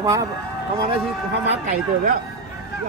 เขามาได้ที่เขามาไก่ตัวแล้วเ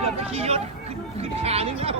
กือบขี่ยศขึ้นขานึงแล้ว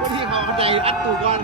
วันที่เขาใจอัดตูก่อน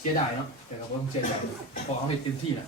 เสียดายเนาะแต่เราก็ต้องเสียใจพอเขาเห็นเต็มที่แหละ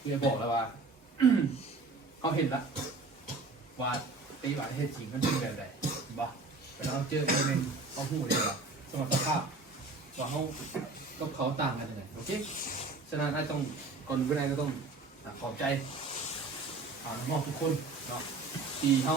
เพื่อบอกแล้วว่าเขาเห็นละว่าตีบาทเทศจริงมันเป็นแบบไหนบ้าแต่เราเจอเองเขาหูเลยว่าสมรรถภาพว่าเขากับเขาต่างกันยังไงโอเคฉะนั้นไอ้ต้องก่อนเวลาก็ต้องขอบใจมอบทุกคนเนาะที่เขา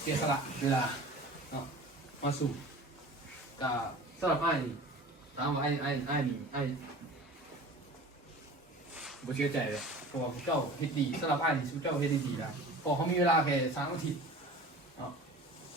เสียสละเวลาเนาะมาสู่กับสำหรับไอ้ถามว่าไอ้บ่เชื่อใจเลยเพราะว่าพวกเจ้าเฮ็ดดีสำหรับไอ้พวกเจ้าเฮ็ดดีแล้วพอเขามีเวลาแค่3 อาทิตย์เนาะ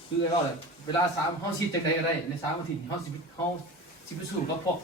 คือไอ้ก็เลยเวลา3เขาชิดจังใดก็ได้ใน3 อาทิตย์เขาสิไปสู้กับพวก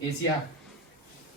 เอเชีย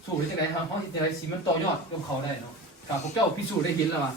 สู้ได้จังใดเขาสิจังใดสิมันต่อยอดกับเขาได้เนาะกับพวกเจ้าพิสูจน์ได้เห็นแล้วว่า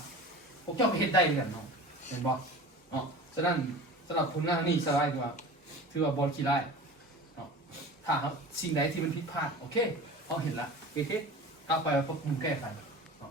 พวกเจ้าก็เฮ็ดได้เหมือนกันเนาะเห็นบ่เนาะฉะนั้นสำหรับผลงานนี้สบายกว่าถือว่าบอลขี้ไล่เนาะถ้าเขาสิ่งใดที่มันผิดพลาดโอเคเขาเห็นละโอเคกลับไปพวกมึงแก้ไข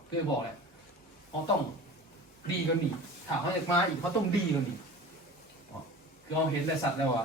เพื่อบอกแหละเขาต้องดีกว่านี้ถ้าเขาอยากมาอีกเขาต้องดีกว่านี้คือเขาเห็นและสัตว์แล้วว่า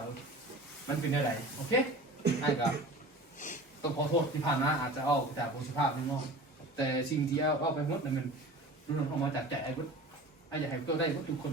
มันเป็นอะไรโอเคไอ้ก็ต้องขอโทษที่ผ่านมาอาจจะเอาจากโพสิภาพนิดนึงแต่สิ่งที่เอาไปหมดนั้นมันรุ่นออกมาจากใจไอ้พุทธไอ้อยากให้ตัวได้พุทธทุกคน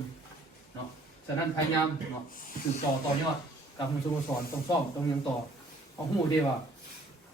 เนาะฉะนั้นพยายามเนาะสืบต่อยอดกับมือสโมสรต้องซ่อมต้องยังต่อเขาหูเดียวว่า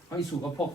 เขาอีสู่กับพวก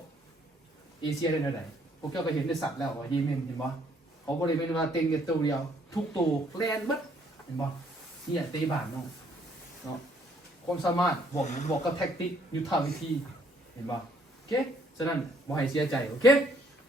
เอเชียได้ไหนพวกเจ้าไปเห็นในสัตว์แล้วว่าเยเมนเห็นบ่เขาบริเวณว่าเต็งกันตัวเดียวทุกตัวแลนบัดเห็นบ่นี่เตะบานเนาะความสามารถบอกกับแท็กติกยุทธวิธีเห็นบ่โอเคฉะนั้นบ่ให้เสียใจโอเค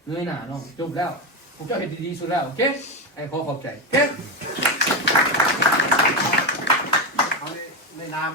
เงยหน้าเนาะจบแล้วพวกเจ้าเห็นดีๆสุดแล้วโอเคไอ้ขอบใจโอเคเอาในนาม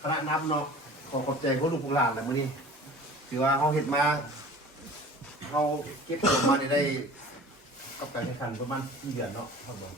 คณะนับเนาะขอบใจพวกลูกพวกหลานแหละมื้อนี้ถือว่าเขาเห็นมาเขาเก็บตัวมาได้กับการแข่งขันประมาณ4 เดือนเนาะครับผม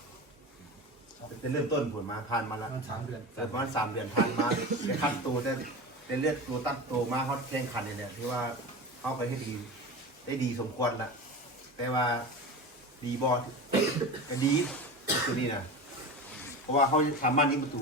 เป็นเริ่มต้นผลมาผ่านมาแล้ว3 เดือนประมาณ3 เดือนผ่านมาได้ขั้นตัวได้เลือดตัวตั้งตัวมาเขาแข่งขันเนี่ยที่ว่าเข้าไปให้ดีได้ดีสมควรละแต่ว่าดีบอลก็ดีตัวนี้นะเพราะว่าเขาสามารถยิงประ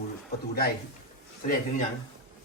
ตูได้แสดงถึงอย่าง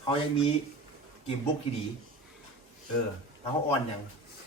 เขายังมีเกมบุกที่ดีแล้วเขาอ่อนอย่าง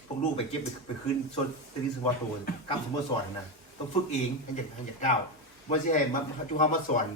พวกลูกไปเก็บไปคืนโซนที่สปอร์ตตัวกับสโมสรนะต้องฝึกเองให้อยากก้าวว่าจะให้มาจุเขามาสอน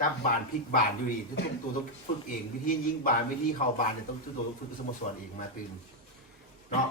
จับบานพลิกบานอยู่ดีทุกตัวต้องฝึกเองวิธียิงบานวิธีเข้าบานเนี่ยต้องทุกตัวต้องฝึกสโมสรเองมาตื่นเนาะ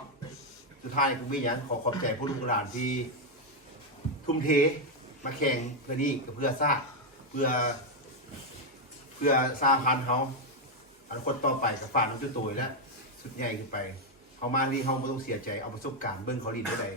สุดท้ายผมไม่ยันขอบใจผู้ลูกหลานที่ทุ่มเทมาแข่งเพื่อนี่กับเพื่อซาเพื่อซาพันเขาอนาคตต่อไปกับฝ่ายน้องตัวและสุดใหญ่ขึ้นไปเขามาที่เขาไม่ต้องเสียใจเอาประสบการณ์เบิ้งเขาลีดได้ใด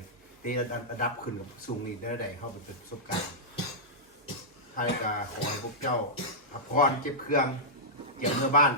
เตะระดับขึ้นกับสูงลีดได้ใดเขาเป็นประสบการณ์ท้ายกาขอให้พวกเจ้าพักผ่อนเจ็บเครื่องเกี่ยวเมื่อบ้าน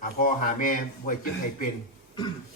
หาพ่อหาแม่บ่อยเจ็บให้เป็น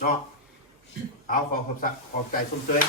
เนาะเอาขอบใจส้มเตย